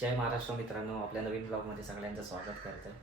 जय महाराष्ट्र मित्रांनो, आपल्या नवीन ब्लॉगमध्ये सगळ्यांचं स्वागत करतो आहे.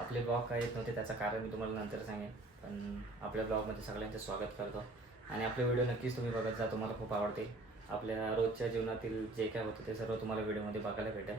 आपले ब्लॉग काय येत नव्हते त्याचं कारण मी तुम्हाला नंतर सांगेन, पण आपल्या ब्लॉगमध्ये सगळ्यांचं स्वागत करतो. आणि आपले व्हिडिओ नक्कीच तुम्ही बघत जा, तुम्हाला खूप आवडते. आपल्या रोजच्या जीवनातील जे काय होतं ते सर्व तुम्हाला व्हिडिओमध्ये बघायला भेटेल.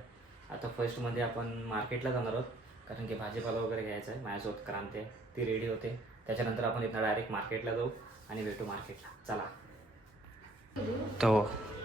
आता फर्स्टमध्ये आपण मार्केटला जाणार आहोत, कारण की भाजीपाला वगैरे घ्यायचा आहे. माझ्यासोबत क्रांती आहे, ती रेडी होते. त्याच्यानंतर आपण इथं डायरेक्ट मार्केटला जाऊ आणि भेटू मार्केटला. चला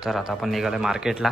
तर आता आपण निघालो मार्केटला.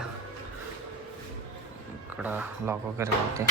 इकडं लॉक वगैरे लावते,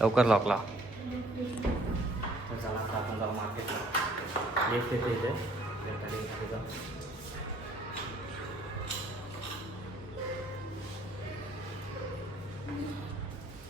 लवकर लॉक लाव. तर चला आता आपण जाऊ मार्केटला. लिफ्ट येते इथे जाऊ.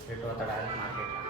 भेटू आता डायरेक्ट मार्केटला.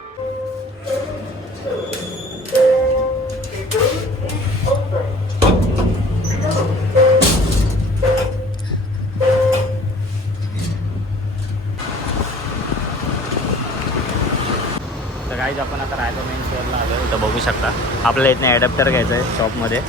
तर गाईज आपण आता रायगड मेन स्टोअरला आलो. इथं बघू शकता आपल्याला इथनं ॲडॅप्टर घ्यायचं आहे शॉपमध्ये.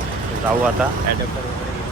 जाऊ आता ॲडॅप्टर वगैरे घेऊ.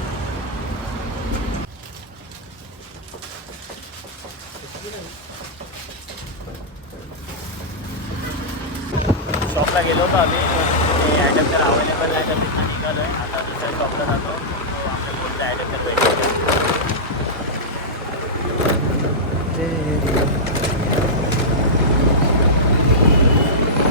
शॉपला गेलो होतो आम्ही, ॲडॅप्टर अवेलेबल आहे तर तिथं निघालो आहे. आता दुसऱ्या शॉपला जातो, आपल्याला कुठलं ॲडॅप्टर भेटेल.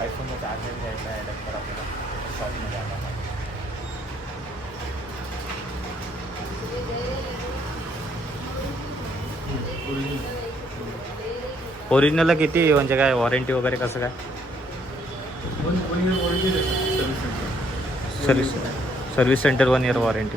आयफोनचा चार्जर घ्यायचा आहे ॲडॅप्टर आपल्याला शॉपमध्ये आला. ओरिजिनलला किती म्हणजे काय वॉरंटी वगैरे कसं काय? Service centre 1 year warranty.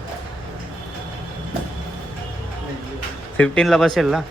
15ला बसेल ना?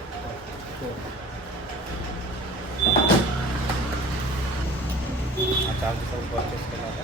परचेस केला होता.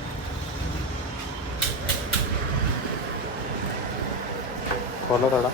खोलो थोडा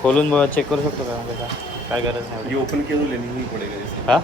खोलून बघा, चेक करू शकतो का? म्हणजे काय गरज नाही. ओपन केलं लेनी ही पडेगा. हां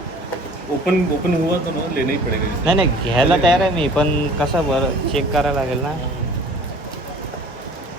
ओपन हुआ तो ना लेना ही पडेगा. नाही घ्यायला तयार आहे मी, पण कसं बरं चेक करायला लागेल ना.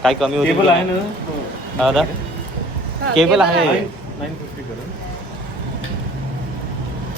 काय कमी होईल? केबल आहे ना दादा? केबल आहे 950 करून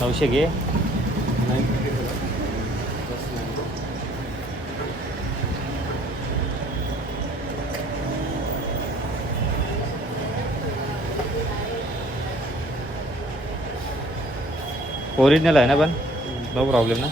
900 घे. 950 करून ओरिजिनल आहे ना, पण नो प्रॉब्लेम ना.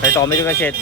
काही टॉमॅटो कसे आहेत?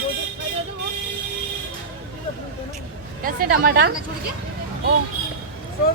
कैसे टमाटर? ओ 100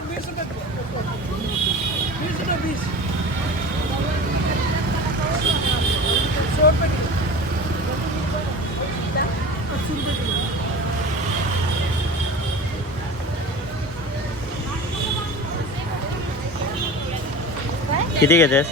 किती घेतेस?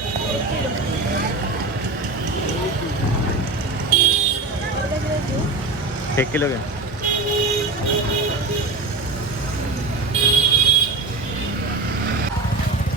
एक किलो घे.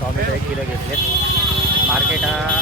टॉमॅटो 1 किलो घेतले. मार्केट हा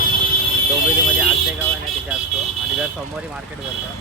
डोंबिवलीमध्ये आजदेगाव आहे ना, तिथे असतो. आणि दर सोमवारी मार्केट भरतं.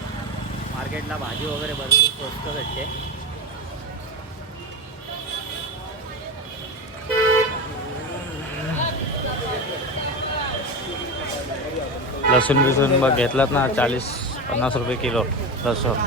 मार्केटला भाजी वगैरे भरपूर स्वस्त भेटते. लसूण बिसून बघ घेतलात ना, 40-50 रुपये किलो लसूण.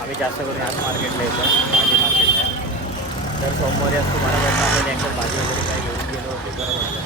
आम्ही जास्त करून आज मार्केटला येतो, भाजी मार्केटला. तर सोमवारी असतो बरोबर. आपण एकच भाजी वगैरे काही घेऊन गेलो ते बरं वाटतं.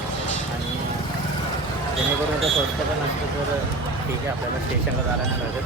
आणि जेणेकरून तर स्वस्त पण असतं, तर ठीक आहे, आपल्याला स्टेशनला जायला नाही लागत.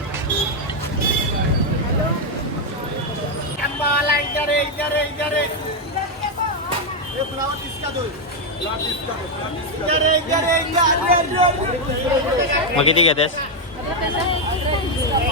मग किती घेतेस?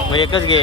मग एकच घे.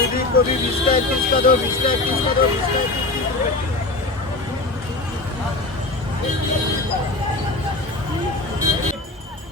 दीदी को भी 20 का 21 का दो, 20 का 21 का दो, 20 का 21 रुपए।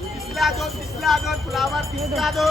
पिछला दो फ्लावर 30 का दो,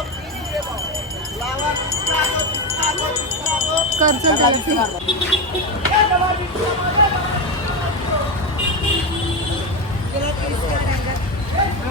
फ्लावर 30 का दो, 30 का दो, 30 का दो। कर्ज द्यायचे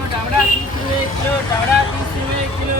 डावड़ा 30 रुपए किलो, डावड़ा 30 रुपए किलो।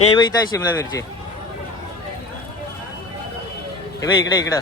हे बाई इथं आहे शिमला मिरची. हे बाई इकडे इकडं.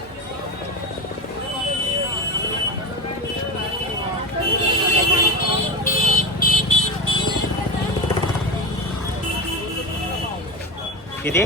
किती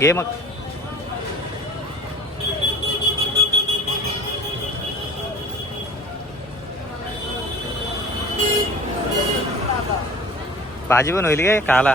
घे मग. भाजी पण होईल काय खायला.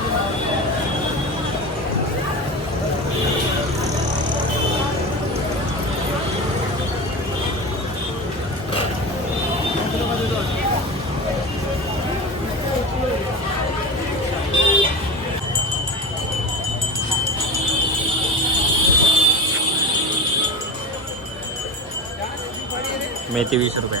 मेथी 20 रुपये.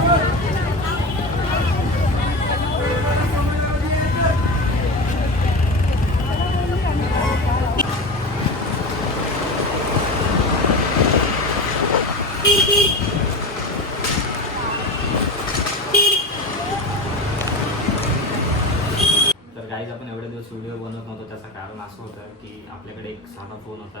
तर गाईज आपण एवढे दिवस व्हिडिओ बनवत नव्हतो त्याचं कारण असं होतं की आपल्याकडे एक साधा फोन होता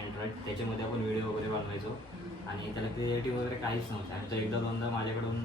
अँड्रॉइड, त्याच्यामध्ये आपण व्हिडिओ वगैरे बनवायचो आणि त्याला क्रिएटिव्ह वगैरे काहीच नव्हतं. आणि तो एकदा दोनदा माझ्याकडून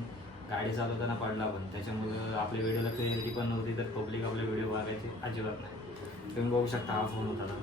गाडी चालवताना पडला पण, त्याच्यामुळं आपल्या व्हिडिओला क्लिअरिटी पण नव्हती, तर पब्लिक आपले व्हिडिओ बघायचे अजिबात नाही. तुम्ही बघू शकता हा फोन होता तर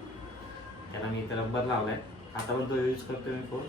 त्याला मी इथं रब्बर लावला आहे, आता पण तो यूज करतो मी फोन.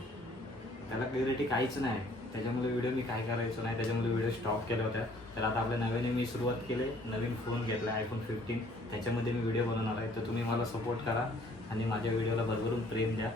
त्याला क्लिअरिटी काहीच नाही, त्याच्यामुळे व्हिडिओ मी काय करायचो नाही, त्याच्यामुळे व्हिडिओ स्टॉप केल्या होत्या. तर आता आपल्या नव्याने मी सुरुवात केली, नवीन फोन घेतला iPhone 15, त्याच्यामध्ये मी व्हिडिओ बनवणार आहे. तर तुम्ही मला सपोर्ट करा आणि माझ्या व्हिडिओला भरभरून प्रेम द्या.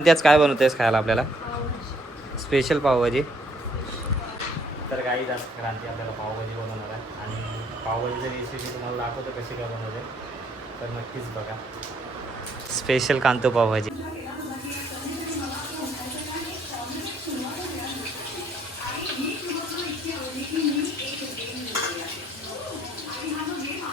त्याच काय बनवतेस खायला आपल्याला? स्पेशल पावभाजी. तर काही जास्त क्रांती आपल्याला पावभाजी बनवणार आहे आणि पावभाजीची रेसिपी तुम्हाला दाखवतो कशी काय बनवते, तर नक्कीच बघा. स्पेशल कांतो पावभाजी.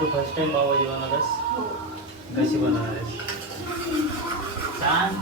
तू फर्स्ट टाइम पावभाजी बनवतस, कशी बनवणार आहेस सांग.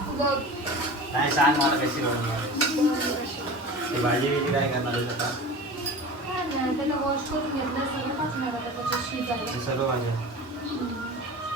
नाही सांग मला कशी बनवणार आहेस. ती भाजी बिजी काय करणार आहेस आता? सर्व भाज्या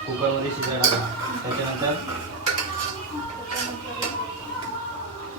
कुकरमध्ये शिजायला, त्याच्यानंतर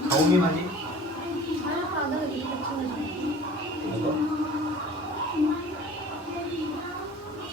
खाऊ मी माझी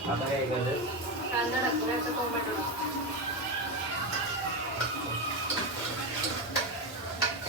आता काय करतेस?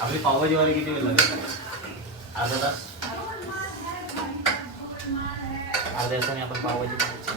आपली पावभाजीवाली किती वेळ लागेल? अर्धा तास. अर्ध्या तासाने आपण पावभाजी करायची.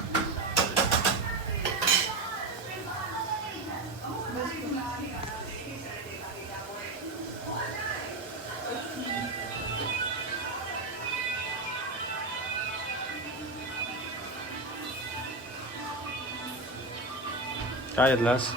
काय घेतलास?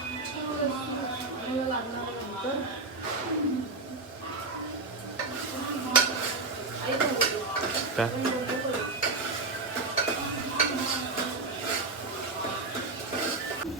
काय?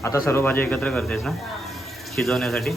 आता सर्व भाजी एकत्र करतेस ना शिजवण्यासाठी?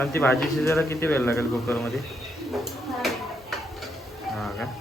आणि ती भाजी शिजायला किती वेळ लागेल कुकरमध्ये? हां का?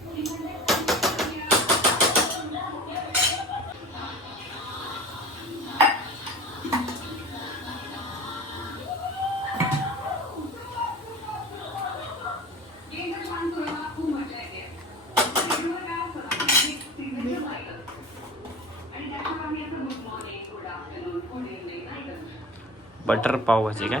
बटर पाव भाजी काय?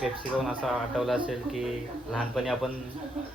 पेप्सी खाऊन असं आठवलं असेल की लहानपणी आपण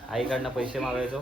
आईकडनं पैसे मागायचो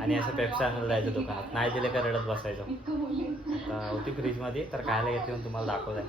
आणि असं पेप्सी आणायला जायचं दुकानात, नाही दिले का रडत बसायचो. आता होती फ्रीजमध्ये तर खायला घेते म्हणून तुम्हाला दाखवत आहे.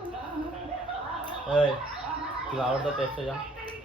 तुला आवडतात पेप्सी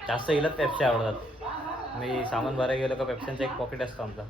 जास्त हिलाच पेप्सी आवडतात. मी सामान भरायला गेलो का पेप्सीचं एक पॉकेट असतं आमचा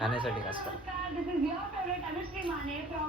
खाण्यासाठी खास.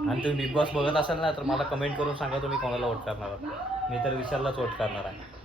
आणि तुम्ही बिग बॉस बघत असाल ना तर मला कमेंट करून सांगा तुम्ही कोणाला वोट करणार आहात. मी तर विशाललाच वोट करणार आहे.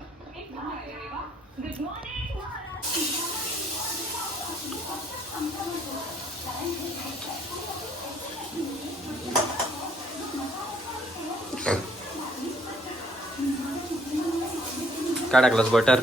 काय टाकलंस? बटर.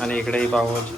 आणि इकडे पावभाजी,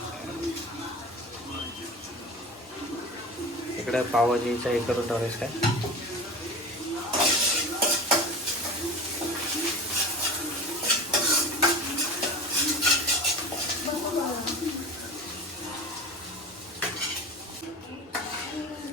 इकडे पावभाजीचा हे करून ठेवलेस काय?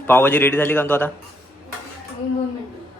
पावभाजी रेडी झाली का तू आता?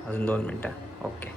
अजून 2 मिनटं. ओके.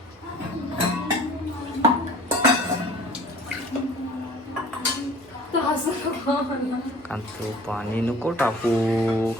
कांतो पाणी नको टाकू.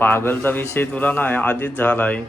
पागलचा विषय तुला नाही आधीच झालाय.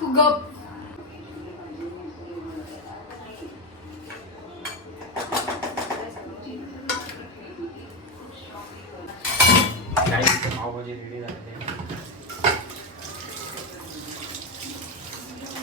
तू गप. पावभाजी रेडी झाली.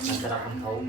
नंतर आपण खाऊ.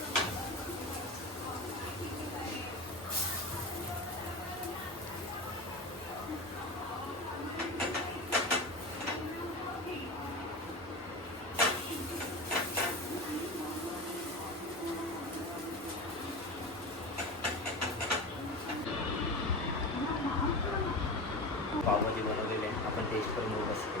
पावभाजी बनवलेली आहे, आपण टेस्ट करून बघू शकतो.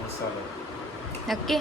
मसाला नक्की.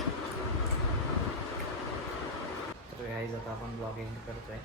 तर गाईज आता आपण ब्लॉग एंड करतो आहे.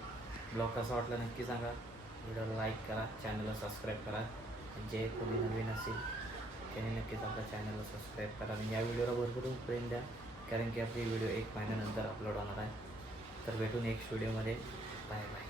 ब्लॉग कसा वाटला नक्की सांगा. व्हिडिओला लाईक करा, चॅनलला सबस्क्राईब करा. जे कोणी नवीन असेल त्याने नक्कीच आपल्या चॅनलला सबस्क्राईब करा आणि या व्हिडिओला भरपूर प्रेम द्या, कारण की आपली व्हिडिओ 1 महिन्यानंतर अपलोड होणार आहे. तर भेटू नेक्स्ट व्हिडिओमध्ये. Bye bye.